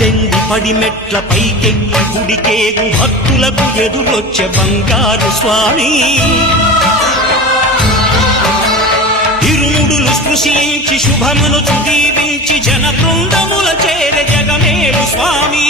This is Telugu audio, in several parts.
పద్దెనిమిది పడిమెట్ల పైకెక్కి గుడికేగు భక్తులకు ఎదురొచ్చే బంగారు స్వామి ఇరుముడులు స్పృశించి శుభమును దీవించి జన బృందముల చేరే జగమేలు స్వామి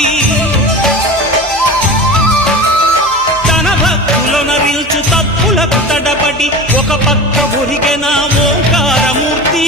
తన భక్తులను విల్చు తప్పులకు తడబడి ఒక పక్క ఒరిగెన ఓంకారమూర్తి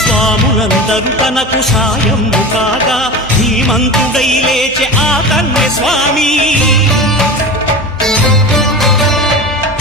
స్వాములందరూ తనకు సాయము కాగా ధీమంతుడై లేచే ఆ కన్య స్వామి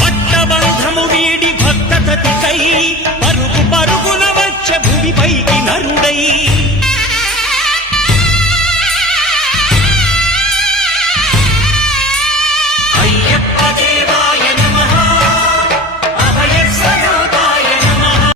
పట్టబంధము వీడి భక్తతతికై